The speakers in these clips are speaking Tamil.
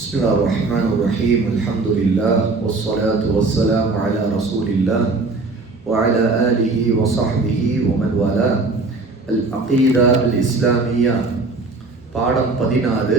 بسم الله الرحمن الرحيم الحمد لله والصلاة والسلام على رسول الله وعلى آله وصحبه ومن والاه العقيدة الإسلامية பாடம் 16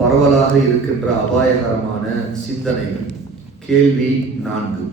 பரவலாக இருக்கின்ற அபாயகரமான சிந்தனைகள். கேள்வி 4.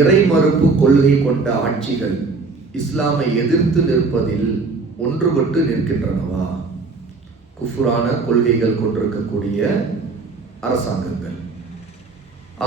இறை மறுப்பு கொள்கை கொண்ட ஆட்சிகள் இஸ்லாமை எதிர்த்து நிற்பதில் ஒன்றுபட்டு நிற்கின்றனவா? குஃப்ரான கொள்கைகள் கொண்டிருக்கக்கூடிய அரசாங்கங்கள்.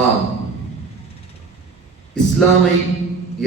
ஆம், இஸ்லாமை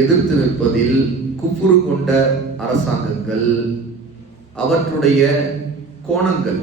எதிர்த்து நிற்பதில் குஃப்ரு கொண்ட அரசாங்கங்கள் அவற்றுடைய கோணங்கள்,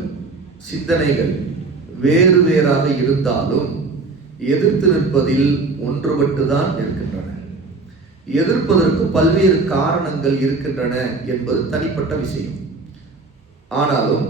சிந்தனைகள் வேறு வேறாக இருந்தாலும் எதிர்த்து நிற்பதில் ஒன்றுபட்டுதான் நிற்கின்றன. எதிர்ப்பதற்கு பல்வேறு காரணங்கள் இருக்கின்றன என்பது தனிப்பட்ட விஷயம். ஆனாலும்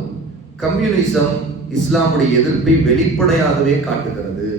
கம்யூனிசம் இஸ்லாமுடைய எதிர்ப்பை வெளிப்படையாகவே காட்டுகிறது.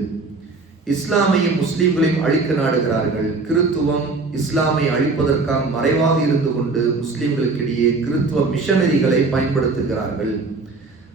இஸ்லாமையும் முஸ்லிம்களையும் அழிக்க நாடுகிறார்கள். கிறித்துவம் இஸ்லாமை அழிப்பதற்காக மறைவாக இருந்து கொண்டு முஸ்லிம்களுக்கிடையே கிறித்துவ மிஷனரிகளை பயன்படுத்துகிறார்கள்.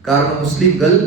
காரணம், முஸ்லிம்கள்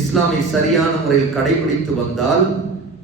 இஸ்லாமை சரியான முறையில் கடைபிடித்து வந்தால்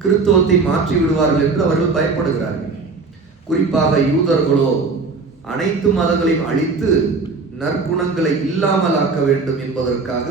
கிறித்துவத்தை மாற்றி விடுவார்கள் என்று அவர்கள் பயப்படுகிறார்கள். குறிப்பாக யூதர்களோ அனைத்து மதங்களையும் அழித்து நற்குணங்களை இல்லாமல் ஆக்க வேண்டும் என்பதற்காக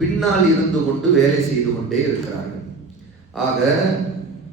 பின்னால் இருந்து கொண்டு வேலை செய்து கொண்டே இருக்கிறார்கள். ஆக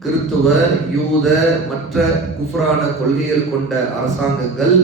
கிறித்துவ, யூத மற்ற குஃப்ரான கொள்கைகள் கொண்ட அரசாங்கங்கள்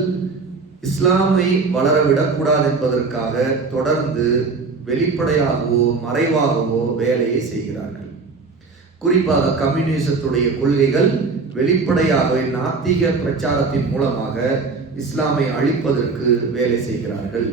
இஸ்லாமை வளரவிடக்கூடாது என்பதற்காக தொடர்ந்து வெளிப்படையாகவோ மறைவாகவோ வேலையை செய்கிறார்கள். குறிப்பாக கம்யூனிசத்துடைய கொள்கைகள் வெளிப்படையாகவே நாத்திக பிரச்சாரத்தின் மூலமாக இஸ்லாமை அழிப்பதற்கு வேலை செய்கிறார்கள்.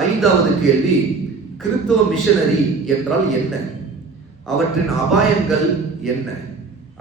5வது கேள்வி, கிறித்துவ மிஷனரி என்றால் என்ன? அவற்றின் அபாயங்கள் என்ன?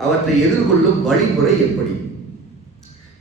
அவற்றை எதிர்கொள்ளும் வழிமுறை எப்படி?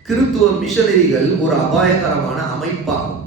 கிறித்துவ மிஷனரிகள் ஒரு அபாயகரமான அமைப்பாகும்.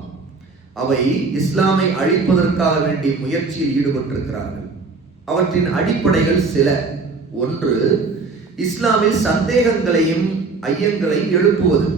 அவை இஸ்லாமை அழிப்பதற்காக வேண்டிய முயற்சியில் ஈடுபட்டிருக்கிறார்கள். அவற்றின் அடிப்படைகள் சில. 1. இஸ்லாமில் சந்தேகங்களையும் ஐயங்களையும் எழுப்புவது,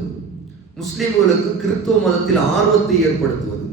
முஸ்லிம்களுக்கு கிறித்துவ மதத்தில் ஆர்வத்தை ஏற்படுத்துவது,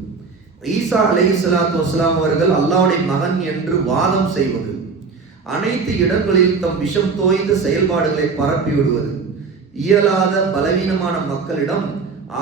ஈசா அலைஹிஸ்ஸலாத்து வஸ்ஸலாம் அவர்கள் அல்லாஹ்வுடைய மகன் என்று வாதம் செய்வது, அனைத்து இடங்களிலும் தம் விஷம் தோய்ந்த செயல்பாடுகளை பரப்பி விடுவது, இயலாத பலவீனமான மக்களிடம்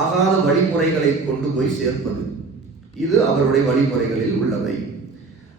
ஆகாத வழிமுறைகளை கொண்டு போய் சேர்ப்பது, இது அவருடைய வழிமுறைகளில் உள்ளவை.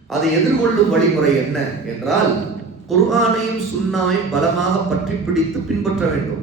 அதை எதிர்கொள்ளும் வழிமுறை என்ன என்றால், குர்ஆனையும் சுன்னாவையும் பலமாக பற்றி பிடித்து பின்பற்ற வேண்டும்.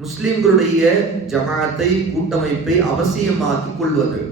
முஸ்லிம்களுடைய ஜமாத்தை, கூட்டமைப்பை அவசியமாக்கி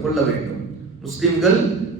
கொள்ள வேண்டும். முஸ்லிம்கள்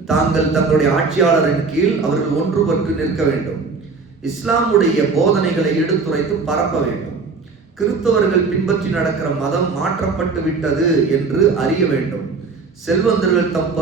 தங்களுடைய ஆட்சியாளரின் கீழ் அவர்கள் ஒன்றுபட்டு நிற்க வேண்டும். இஸ்லாமுடைய போதனைகளை எடுத்துரைத்து பரப்ப வேண்டும். கிறிஸ்தவர்கள் பின்பற்றி நடக்கிற மதம் மாற்றப்பட்டு விட்டது என்று அறிய வேண்டும். செல்வந்தர்கள் தம்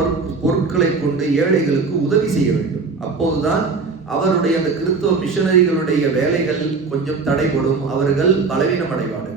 பொருட்களை கொண்டு ஏழைகளுக்கு உதவி செய்ய வேண்டும். அப்போதுதான் அவருடைய அந்த கிறிஸ்தவ மிஷனரிகளுடைய வேலைகள் கொஞ்சம் தடைபடும். அவர்கள் பலவீனம் அடைவார்கள்.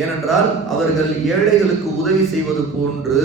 ஏனென்றால் அவர்கள் ஏழைகளுக்கு உதவி செய்வது போன்று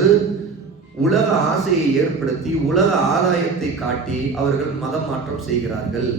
உலக ஆசையை ஏற்படுத்தி உலக ஆதாயத்தை காட்டி அவர்கள் மதம் மாற்றம் செய்கிறார்கள்.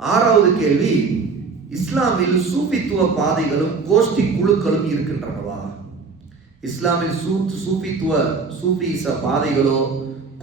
6வது கேள்வி, இஸ்லாமில் சூஃபித்துவ பாதைகளும் கோஷ்டி குழுக்களும் இருக்கின்றனவா? இஸ்லாமில் சூஃபிச பாதைகளோ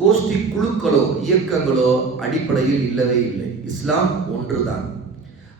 கோஷ்டி குழுக்களோ இயக்கங்களோ அடிப்படையில் இல்லவே இல்லை. இஸ்லாம் ஒன்றுதான்.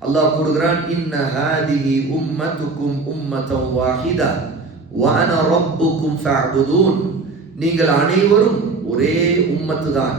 அல்லாஹ் கூறுகிறான், இன்ன ஹாதிஹி உம்மத்துக்கும் உம்மத்தன் வாஹிதா வ அன ரப்புக்கும் ஃபஅபுதூன். நீங்கள் அனைவரும் ஒரே உம்மத்து தான்,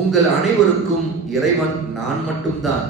உங்கள் அனைவருக்கும் இறைவன் நான் மட்டும்தான்,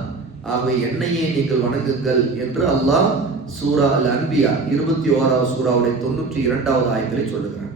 ஆகவே என்னையே நீங்கள் வணங்குங்கள் என்று அல்லாஹ் சூரா அல் அன்பியா 21வது சூராவுடைய 92வது ஆயத்திலே சொல்லுகிறான்.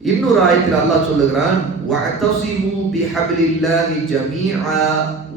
இன்னொரு ஆயத்தில் அல்லாஹ் சொல்லுகிறான், வஅதஸிமு பிஹப்லில்லாஹி ஜமீஆ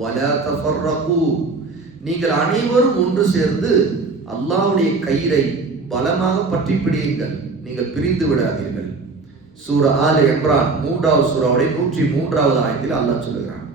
வலா தஃபர்ரகு. நீங்கள் அனைவரும் ஒன்று சேர்ந்து அல்லாஹ்வுடைய கயிறை பலமாக பற்றி பிடியுங்கள், நீங்கள் பிரிந்து விடாதீர்கள். சூரா ஆல் இம்ரான் 3வது சூராவுடைய 103வது ஆயத்தில் அல்லாஹ் சொல்லுகிறான்.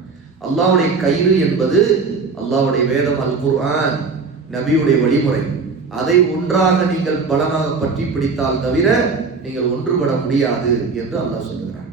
அல்லாஹ்வுடைய கயிறு என்பது அல்லாஹ்வுடைய வேதம் அல் குர்ஆன், நபியுடைய வழிமுறை. அதை ஒன்றாக நீங்கள் பலமாக பற்றி பிடித்தால் தவிர நீங்கள் ஒன்றுபட முடியாது என்று அல்லாஹ் சொல்லுகிறான்.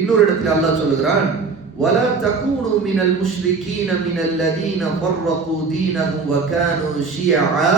இன்னொரு இடத்தில் அல்லாஹ் சொல்லுகிறான், وَلَا تَكُونُوا مِنَ الْمُشْرِكِينَ مِنَ الَّذِينَ فَرَّقُوا دِينَهُمْ وَكَانُوا شِيَعًا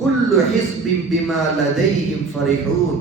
كُلُّ حِزْبٍ بِمَا لَدَيْهِمْ فَرِحُونَ.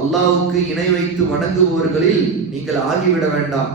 அல்லாஹ்வுக்கு இணை வைத்து வணங்குபவர்களில் நீங்கள் ஆகிவிட வேண்டாம்.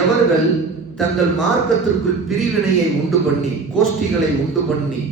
எவர்கள் தங்கள் மார்க்கத்திற்குள் பிரிவினையை உண்டு பண்ணி, கோஷ்டிகளை உண்டு பண்ணி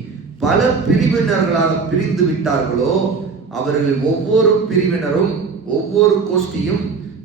பல பிரிவினர்களாக பிரிந்து விட்டார்களோ, அவர்கள் ஒவ்வொரு பிரிவினரும் ஒவ்வொரு கோஷ்டியும்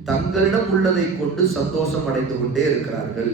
தங்களிடம் உள்ளதை கொண்டு சந்தோஷம் அடைந்து கொண்டே இருக்கிறார்கள்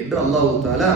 என்று அல்லாஹ் தஆலா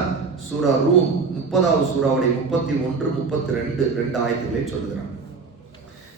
சூரா ரூம் 30வது சூராவுடைய 31, 32 2 ஆயத்துகளை சொல்கிறார்.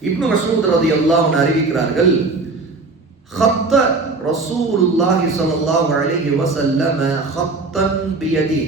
இப்னு மஸ்ஊத் ரலியல்லாஹு அன்ஹு அறிவிக்கிறார்கள், خط رسول الله صلى الله عليه وسلم خطا بيده.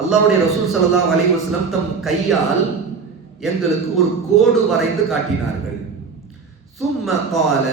அல்லாஹ்வுடைய ரசூல் ஸல்லல்லாஹு அலைஹி வஸல்லம் தம் கையால் எங்களுக்கு ஒரு கோடு வரைந்து காட்டினார்கள். ثم قال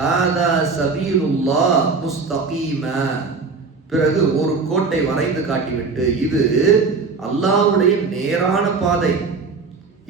هذا سبيل الله مستقيما. பிறகு ஒரு கோட்டை வரைந்து காட்டிவிட்டு, இது அல்லாஹ்வுடைய நேரான பாதை,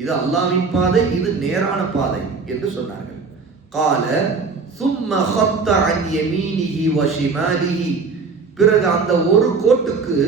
இது அல்லாஹ்வின் பாதை, இது நேரான பாதை என்று சொன்னார்கள். قال ثم خط عن يمينه وشماله. பிறகு அந்த ஒரு கோட்டுக்கு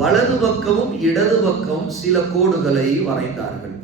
வலது பக்கமும் இடது பக்கமும் சில கோடுகளை வரைந்தார்கள்.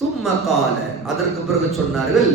ثم قال, அதற்கு பிறகு சொன்னார்கள்,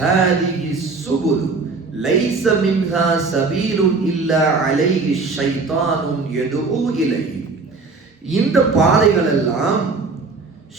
هذه السبل ليس منها سبيل إلا عليه الشيطان يدعو إليه. இந்த பாதைகள் எல்லாம்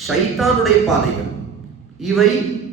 ஷைத்தானுடைய பாதைகள், இவை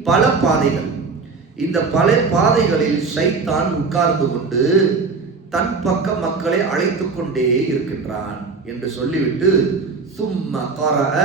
பல பாதைகள். இந்த பல பாதைகளில் ஷைத்தான் உட்கார்ந்து கொண்டு தன் பக்கம் மக்களை அழைத்து கொண்டே இருக்கின்றான் என்று சொல்லிவிட்டு சும்ம கரஅ,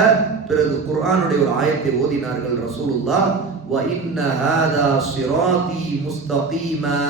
பிறகு குர்ஆனுடைய ஒரு ஆயத்தை ஓதினார்கள் ரசூலுல்லாஹ். வ இன்ன ஹாதா ஸிராதி முஸ்தகீமா.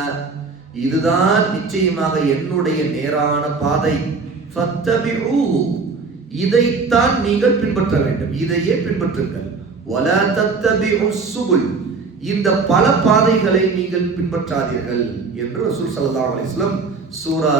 இதுதான் நிச்சயமாக என்னுடைய நேரான பாதை. ஃபத்தபிஊஹு, இதைத்தான் நீங்கள் பின்பற்ற வேண்டும், இதையே பின்பற்றுங்கள். வலா தத்தபிஉஸ் சுபுல், இந்த பல பாதைகளை நீங்கள் பின்பற்றாதீர்கள் என்று ரசூல் ஸல்லல்லாஹு அலைஹி வஸல்லம் சூரா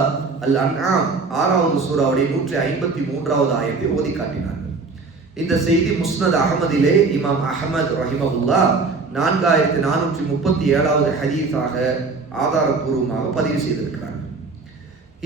அல் அன்ஆம் 6வது சூராவுடைய 153வது ஆயத்தை ஓதி காட்டினார்கள். இந்த செய்தி முஸ்னத் அஹ்மதிலே இமாம் அஹ்மத் ரஹிமஹுல்லாஹ் 4437வது ஹதீஸாக ஆதாரபூர்வமாக பதிவு செய்திருக்கிறார்கள்.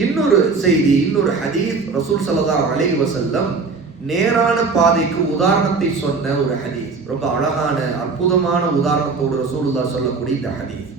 இன்னொரு செய்தி, இன்னொரு ஹதீஸ், ரசூல் ஸல்லல்லாஹு அலைஹி வஸல்லம் நேரான பாதைக்கு உதாரணத்தை சொன்ன ஒரு ஹதீஸ். ரொம்ப அழகான அற்புதமான உதாரணத்தோடு ரசூலுல்லாஹ் சொல்லக்கூடிய இந்த ஹதீஸ்.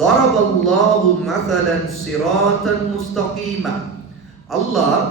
தரபல்லாஹு மஸலன் சிராத்தன் முஸ்தகீமா. அல்லாஹ்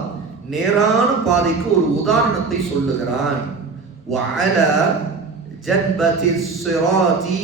நேரான பாதைக்கு ஒரு உதாரணத்தை சொல்லுகிறான். வஅலா ஜன்பதி ஸிராத்தி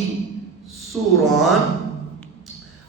சூரான்.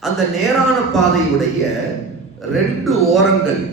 அந்த நேரான பாதையுடைய ரெண்டு ஓரங்களில்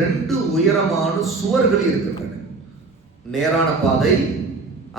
ரெண்டு உயரமான சுவர்கள் இருக்கின்றன. நேரான பாதை,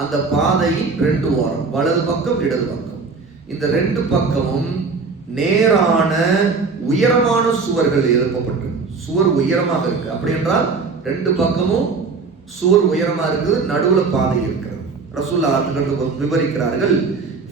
அந்த பாதையின் ரெண்டு ஓரம், வலது பக்கம் இடது பக்கம், இந்த ரெண்டு பக்கமும் நேரான உயரமான சுவர்கள் எழுப்பப்பட்டு, சுவர் உயரமாக இருக்கு. அப்படி என்றால் ரெண்டு பக்கமும் சுவர் உயரமா இருக்குது, நடுவுல பாதை இருக்கிறது. ரசூலுல்லாஹ் விவரிக்கிறார்கள்,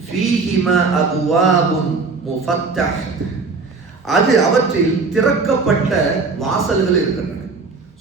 ஃபீஹிமா அப்வாபுன் முஃபத்தஹ். அது அவற்றில் திறக்கப்பட்ட வாசல்கள் இருக்கின்றன.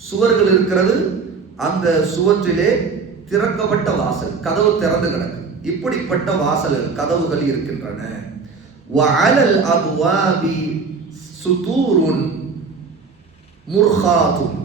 சுவர்கள் இருக்கிறது, அந்த சுவற்றிலே திறக்கப்பட்ட வாசல், கதவு திறந்து கிடக்கு. இப்படிப்பட்ட வாசல்கள், கதவுகள் இருக்கின்றன. வஅலல் அப்வாபி சுதூருன் முர்ஹாதுன்.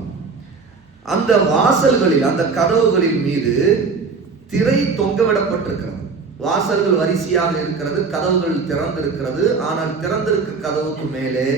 அந்த வாசல்களில், அந்த கதவுகளின் மீது திரை தொங்கவிடப்பட்டிருக்கிறது. வாசல்கள் வரிசையாக இருக்கிறது, கதவுகள் திறந்திருக்கிறது. ஆனால் திறந்திருக்க கதவுக்கு மேலே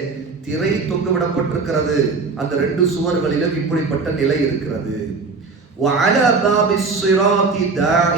திரை தொங்கவிடப்பட்டிருக்கிறது. அந்த ரெண்டு சுவர்களிலும் இப்படிப்பட்ட நிலை இருக்கிறது. وعلى باب الصراط داع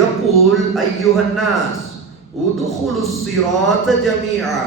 يقول أيها الناس ادخلوا الصراط جميعا.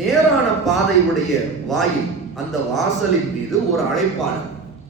நேரான பாதையுடைய வாயில், அந்த வாசலின் மீது ஒரு அழைப்பாளர்,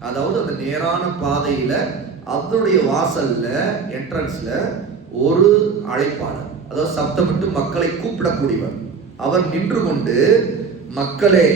அதாவது அந்த நேரான பாதையில அதனுடைய வாசல்ல, என்ட்ரன்ஸ்ல ஒரு அழைப்பாளர், அதாவது சப்தமிட்டு மக்களை கூப்பிடக்கூடியவர். அவர் நின்று கொண்டு, மக்களே,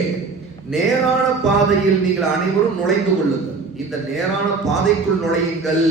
நேரான பாதையில் நீங்கள் அனைவரும் நுழைந்து கொள்ளுங்கள், இந்த நேரான பாதைக்குள் நுழையுங்கள்,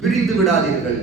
பிரிந்து விடாதீர்கள்.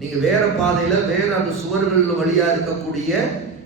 நீங்க வேற பாதையில, வேற அந்த சுவர்கள் வழியா இருக்கக்கூடிய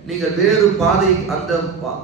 நீங்கள் வேறு பாதை, அந்த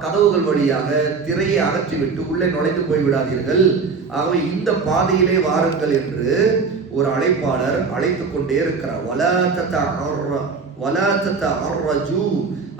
கதவுகள் வழியாக திரையை அகற்றிவிட்டு உள்ளே நுழைந்து போய்விடாதீர்கள். ஆகவே இந்த பாதையிலே வாருங்கள் என்று ஒரு அழைப்பாளர் அழைத்துக் கொண்டே இருக்கிறார்.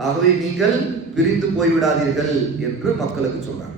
ஆகவே நீங்கள் பிரிந்து போய்விடாதீர்கள் என்று மக்களுக்கு சொன்னார்.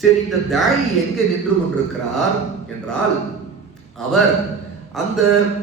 சரி, இந்த தாயி எங்கே நின்று கொண்டிருக்கிறார் என்றால், அவர் அந்த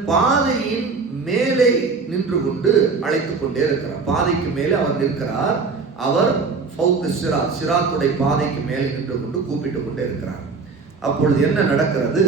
பாதையின் மேலே நின்று கொண்டு அழைத்துக் கொண்டே இருக்கிறார். பாதைக்கு மேலே அவர் நிற்கிறார். அவர் சிராத்துடைய பாதைக்கு மேலே நின்று கொண்டு கூப்பிட்டு கொண்டே இருக்கிறார். அப்பொழுது என்ன நடக்கிறது?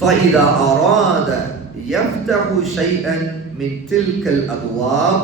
فَإِذَا أَرَادَ يَفْتَحُ شَيْئًا مِنْ تِلْكَ الْأَبْوَابِ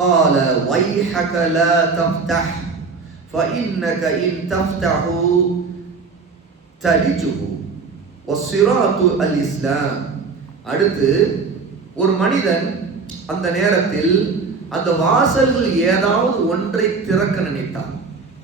قَالَ وَيْحَكَ لَا تَفْتَحْ فَإِنَّكَ إِنْ تَفْتَحُ تَلِجُهُ وَالصِّرَاطُ الْإِسْلَامِ. அடுத்து ஒரு மனிதன் அந்த நேரத்தில் அந்த வாசல்கள் ஏதாவது ஒன்றை திறக்க நினைத்தான்.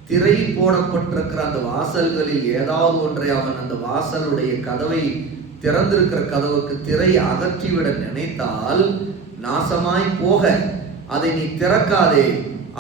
திரை போடப்பட்டிருக்கிற அந்த வாசல்களில் ஏதாவது ஒன்றை அவன் அந்த வாசலுடைய கதவை திறந்திருக்கிற கதவுக்கு திரை அகற்றிவிட நினைத்தால் நாசமாய் போக, அதை நீ திறக்காதே,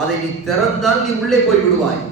அதை நீ திறந்தால் நீ உள்ளே போய் விடுவாய்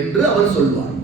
என்று அவர் சொல்வார்.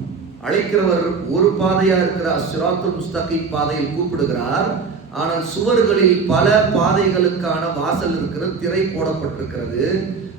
அழைக்கிறவர் ஒரு பாதையா இருக்கிற சிராத்துல் முஸ்தகீம் பாதையில் கூப்பிடுகிறார். ஆனால் சுவர்களில் பல பாதைகளுக்கான வாசல் இருக்கிறது, திரை போடப்பட்டிருக்கிறது.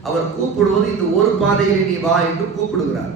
அவர் கூப்பிடுவது இந்த ஒரு பாதையிலே நீ வா என்று கூப்பிடுகிறார்.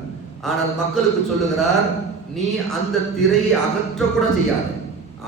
ஆனால் மக்களுக்கு சொல்லுகிறார், நீ அந்த திரையை அகற்றக்கூட செய்யாது,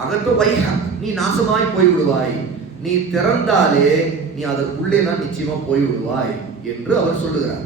அகற்ற வைஹா, நீ நாசமாய் போய்விடுவாய், நீ திறந்தாலே நீ அதற்குள்ளே தான் நிச்சயமா போய்விடுவாய் என்று அவர் சொல்லுகிறார்.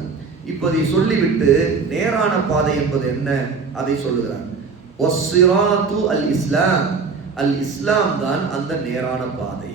இப்பதை சொல்லிவிட்டு நேரான பாதை என்பது என்ன அதை சொல்லுகிறார். வஸ்ஸிராத்து அல் இஸ்லாம், அல் இஸ்லாம் தான் அந்த நேரான பாதை.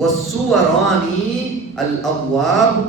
வஸ்ஸுவரானி அல் அப்வாப்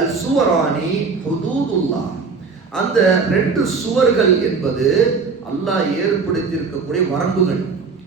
அல் சுவரானி ஹுதூதுல்லாஹ், அந்த ரெண்டு சுவர்கள் என்பது அல்லாஹ் ஏற்படுத்தி இருக்கக்கூடிய வரம்புகள்.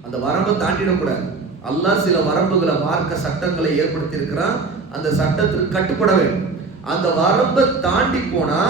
அந்த வரம்பை தாண்டிடக்கூடாது. அல்லாஹ் சில வரம்புகளை, மார்க்க சட்டங்களை ஏற்படுத்தி இருக்கிறான். அந்த சட்டத்திற்கு கட்டுப்பட வேண்டும். அந்த வரம்பை தாண்டி போனா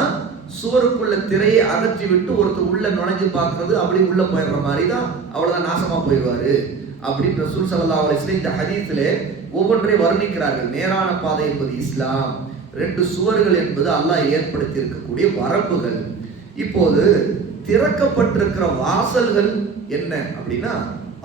சுவருக்குள்ள திரையை அகற்றி விட்டு ஒருத்தர் உள்ள நுழைஞ்சு பார்க்கறது, அப்படி உள்ள போயிடுற மாதிரி தான், அவ்வளவுதான், நாசமா போயிடுவாரு அப்படின்னு ரசூல் ஸல்லல்லாஹு அலைஹி வஸல்லம் இந்த ஹதீஸிலே ஒவ்வொன்றை வர்ணிக்கிறார்கள். நேரான பாதை என்பது இஸ்லாம், ரெண்டு சுவர்கள் என்பது அல்லாஹ் ஏற்படுத்தி இருக்கக்கூடிய வரம்புகள். இப்போது திறக்கப்பட்டிருக்கிற வாசல்கள் என்ன அப்படின்னா,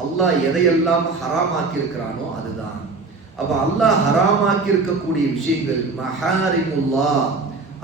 அல்லாஹ் எதையெல்லாம் ஹராமாக்கி இருக்கிறானோ அதுதான். அப்ப அல்லாஹ் ஹராமாக்கி இருக்கக்கூடிய விஷயங்கள் மஹாரிமுல்லாஹ்,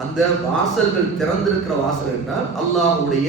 அந்த வாசல்கள் திறந்திருக்கிற வாசல் என்றால் அல்லாஹ்வுடைய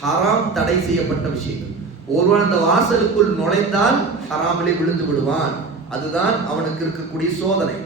ஹராம் தடை செய்யப்பட்ட விஷயங்கள். ஒருவன் அந்த வாசலுக்குள் நுழைந்தால் ஹராமிலே விழுந்து விடுவான். அதுதான் அவனுக்கு இருக்கக்கூடிய சோதனை.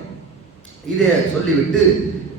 இதை சொல்லிவிட்டு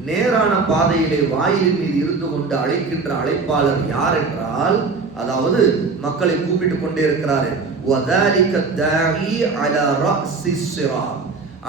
நேரான பாதையிலே வாயிலின் மீது இருந்து கொண்டு அழைக்கின்ற அழைப்பாளர் யார் என்றால், அதாவது மக்களை கூப்பிட்டு கொண்டே இருக்கிறாரு.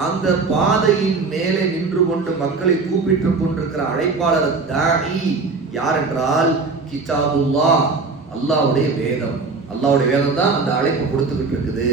அந்த பாதையின் மேலே நின்று கொண்டு மக்களை கூப்பிட்டு கொண்டிருக்கிற அழைப்பாளர் தாஇ யார் என்றால் கிதாபுல்லாஹ், அல்லாஹ்வுடைய வேதம். அல்லாஹ்வுடைய வேதம் தான் அந்த அழைப்பு கொடுத்துக்கிட்டு இருக்குது.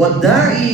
வதாஇ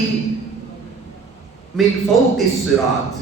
மின் ஃபௌகிஸ் சிராத்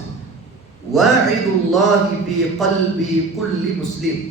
வஇதுல்லாஹி பி கல்பி குல்லி முஸ்லிம்.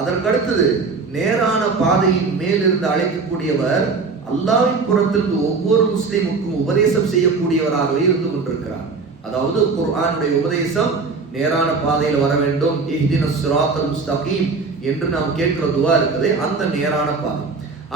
அதற்கடுத்தது நேரான பாதையின் மேலிருந்து அழைக்கக்கூடியவர் அல்லாஹ்வின் புறத்திலிருந்து ஒவ்வொரு முஸ்லிமுக்கும் உபதேசம் செய்யக்கூடியவராகவே இருந்து கொண்டிருக்கிறார். அதாவது குர்ஆனுடைய உபதேசம் நேரான பாதையில் வர வேண்டும், இஹ்தினஸ் சிராத்தல் முஸ்தகீம் என்று நாம் கேட்கிற துவா இருக்குது, அந்த நேரான பாதை.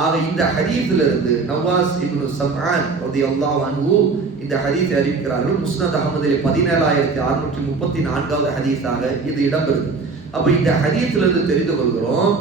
ஆக இந்த ஹதீஸிலிருந்து நவாஸ் இப்னு சம்ஆன் ரலியல்லாஹு அன்ஹு இந்த ஹதீஸை அறிவிக்கிறார்கள். முஸ்னத் அஹ்மதிலே 17634வது ஹதீஸாக இது இடம்பெறுது. அப்ப இந்த ஹதீஸிலிருந்து தெரிந்து கொள்கிறோம்,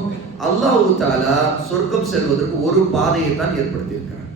அல்லாஹ் தஆலா சொர்க்கம் செல்வதற்கு ஒரு பாதையை தான் ஏற்படுத்தி இருக்கிறார்.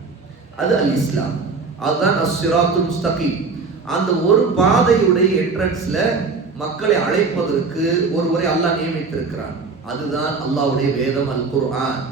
அது அல் இஸ்லாம், அதுதான் அஸ்-சிராத்துல் முஸ்தகீம். அந்த ஒரு பாதையுடைய என்ட்ரன்ஸ்ல மக்களை அழைப்பதற்கு ஒருவரை அல்லாஹ் நியமித்திருக்கிறான். அதுதான் அல்லாஹ்வுடைய வேதம் அல் குர்ஆன்.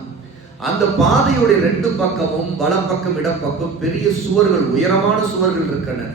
அந்த பாதையுடைய ரெண்டு பக்கமும், வலப்பக்கம் இடப்பக்கம் பெரிய சுவர்கள், உயரமான சுவர்கள் இருக்கின்றன.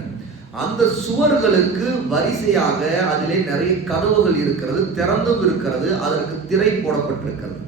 அந்த சுவர்களுக்கு வரிசையாக அதிலே நிறைய கதவுகள் இருக்கிறது, திறந்தும் இருக்கிறது, அதற்கு திரை போடப்பட்டிருக்கிறது.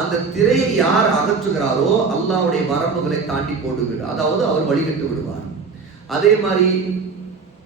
அந்த திரையை யார் அகற்றுகிறாரோ அல்லாஹ்வுடைய வரம்புகளை தாண்டி போட்டு விடு, அதாவது அவர் வழிகட்டு விடுவார். அதே மாதிரி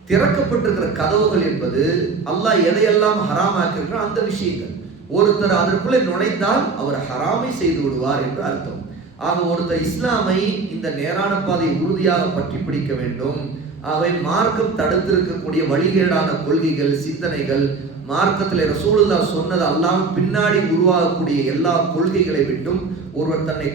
திறக்கப்பட்டிருக்கிற கதவுகள் என்பது அல்லாஹ் எதையெல்லாம் ஹராமாக்கியிருக்கிறார் அந்த விஷயங்கள். ஒருத்தர் அதற்குள்ளே நுழைந்தால் அவர் ஹராமை செய்து விடுவார் என்று அர்த்தம். ஆக ஒருத்தர் இஸ்லாமை இந்த நேரான பாதை உறுதியாக பற்றி பிடிக்க வேண்டும். ஆகவே மார்க்கம் தடுத்திருக்கக்கூடிய வழிகேடான கொள்கைகள், சிந்தனைகள், மார்க்கத்தில் ரசூலுல்லாஹ் சொன்னது அல்லாஹ் பின்னாடி உருவாகக்கூடிய எல்லா கொள்கைகளை விட்டும் ஒருவர் தன்னை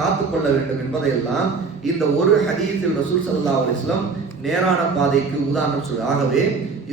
காத்துக்கொள்ள வேண்டும் என்பதையெல்லாம் இந்த ஒரு ஹதீஸில் ரசூல் ஸல்லல்லாஹு அலைஹி வஸல்லம் நேரான பாதைக்கு உதாரணம் சொல்றார். ஆகவே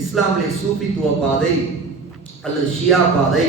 இஸ்லாமிலே சூஃபித்துவ பாதை அல்லது ஷியா பாதை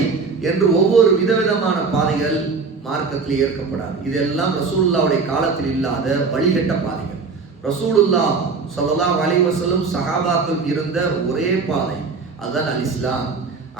என்று ஒவ்வொரு விதவிதமான பாதைகள் மார்க்கத்தில் ஏற்கப்படாது. இதெல்லாம் ரசூலுல்லாஹ்வுடைய காலத்தில் இல்லாத வழிகட்ட பாதைகள். ரசூலுல்லாஹ் ஸல்லல்லாஹு அலைஹி வஸல்லம் சஹாபாக்கள் இருந்த ஒரே பாதை அதுதான் அல் இஸ்லாம்.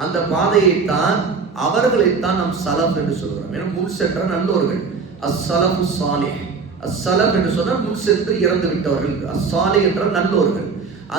அந்த பாதையைத்தான் அவர்களைத்தான் நாம் சலஃப் என்று சொல்கிறோம். ஏன்னா முன் சென்ற நல்லோர்கள், அஸ்ஸலஃபு ஸாலிஹ். அஸ்ஸலஃப் என்று சொன்னால் முன் சென்று இறந்து விட்டவர்கள், அஸ்ஸாலிஹ் என்றால் நல்லோர்கள்.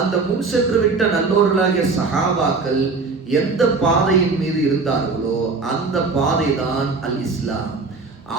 அந்த முன் சென்று விட்ட நல்லோர்களாகிய சஹாபாக்கள் எந்த பாதையின் மீது இருந்தார்களோ அந்த பாதை தான் அல் இஸ்லாம்.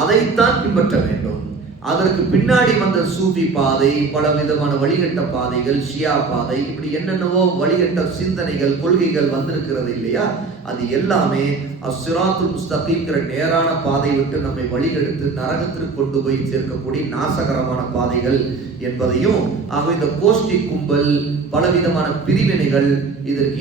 அதைத்தான் பின்பற்ற வேண்டும். அதற்கு பின்னாடி வந்த சூஃபி பாதை, பல விதமான வழிகட்ட பாதைகள், ஷியா பாதை, இப்படி என்னென்னவோ வழிகட்ட சிந்தனைகள், கொள்கைகள் வந்திருக்கிறது இல்லையா? அது எல்லாமே அஸ்ஸிராத்துல் முஸ்தகீம்ங்கிற நேரான பாதை விட்டு நம்மை வழிகெடுத்து நரகத்திற்கு கொண்டு போய் சேர்க்கக்கூடிய நாசகரமான பாதைகள் என்பதையும், ஆக இந்த கோஷ்டி கும்பல், பலவிதமான பிரிவினைகள், இதற்கு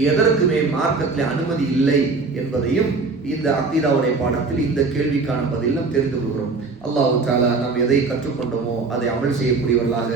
எதற்குமே மார்க்கத்தில் அனுமதி இல்லை என்பதையும் இந்த அக்கீதாவுடைய பாடத்தில் இந்த கேள்விக்கான பதில் நாம் தெரிந்து கொள்கிறோம். அல்லாஹ் தஆலா நாம் எதை கற்றுக்கொண்டோமோ அதை அமல் செய்யக்கூடியவர்களாக,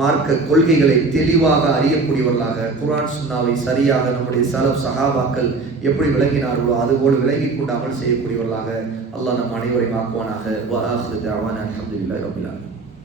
மார்க்க கொள்கைகளை தெளிவாக அறியக்கூடியவர்களாக, குர்ஆன் சுன்னாவை சரியாக நம்முடைய சலஃப் சஹாபாக்கள் எப்படி விளங்கினார்களோ அதுபோல் விளங்கிக் கொண்டு அமல் செய்யக்கூடியவர்களாக அல்லாஹ் நம் அனைவரையும் ஆக்குவானாக. வ ஆகிரு தஅவானா அல்ஹம்துலில்லாஹி ரப்பில் ஆலமீன்.